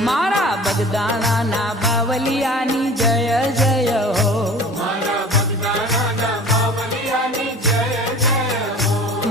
मारा बगदाणा ना बावलियानी जय जय हो।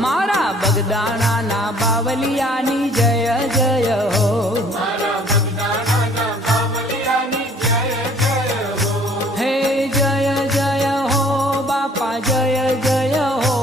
मारा बगदाणा ना बावलियानी जय जय हो। हे जय जय हो बापा जय जय हो।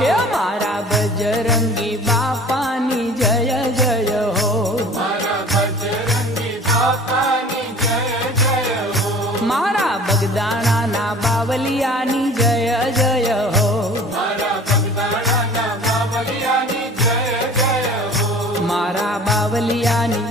हे मारा बजरंगी बापानी जय जय हो। मारा बगदाणा ना बावलियानी जय जय हो। मारा बावलियानी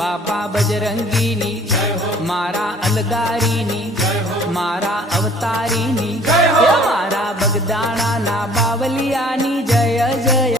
बापा बजरंगीनी मारा अलगारीनी मारा अवतारीनी मारा बगदाणा ना बावलियानी जय जय।